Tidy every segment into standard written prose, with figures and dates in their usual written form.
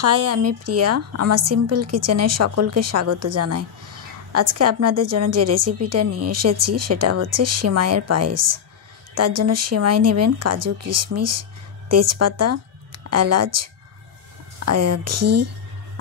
High, আমি প্রিয়া। আমার simple কিচেনে সকলকে স্বাগত জানাই। আজকে আপনাদের জন্য যে রেসিপিটা নিয়ে এসেছি সেটা হচ্ছে সিমাইয়ের পায়েস। তার জন্য সিমাই নেবেন, কাজু, কিশমিশ, তেজপাতা, এলাচ, ঘি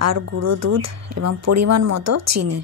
আর গুঁড়ো দুধ এবং পরিমাণ মতো চিনি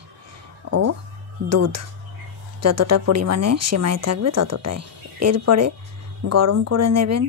ও দুধ। যতটা পরিমাণে সিমাই থাকবে ততটাই। এরপরে গরম করে নেবেন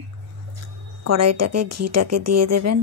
কড়াইটাকে, ঘিটাকে দিয়ে দেবেন,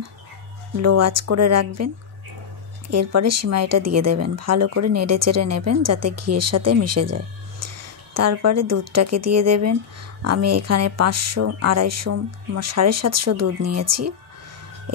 লো আঁচ করে রাখবেন। এরপরে সিমাইটা দিয়ে দেবেন, ভালো করে নেড়ে চেড়ে নেবেন যাতে ঘিয়ের সাথে মিশে যায়। তারপরে দুধটাকে দিয়ে দেবেন। আমি এখানে 500, 250, 750 দুধ নিয়েছি।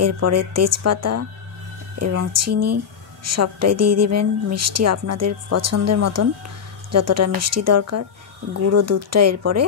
এরপরে তেজপাতা এবং চিনি সবটাই দিয়ে দিবেন। মিষ্টি আপনাদের পছন্দের মতন, যতটা মিষ্টি দরকার। গুঁড়ো দুধটা এরপরে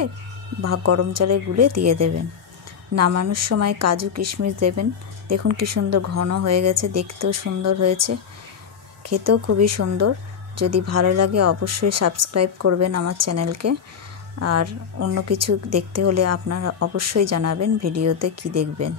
গরম জলে গুলে দিয়ে দেবেন। নামানোর সময় কাজু কিশমিশ দেবেন। দেখুন কি সুন্দর ঘন হয়ে গেছে, দেখতেও সুন্দর হয়েছে, খেতেও খুবই সুন্দর। যদি ভালো লাগে অবশ্যই সাবস্ক্রাইব করবেন আমার চ্যানেলকে। আর অন্য কিছু দেখতে হলে আপনারা অবশ্যই জানাবেন ভিডিওতে কি দেখবেন।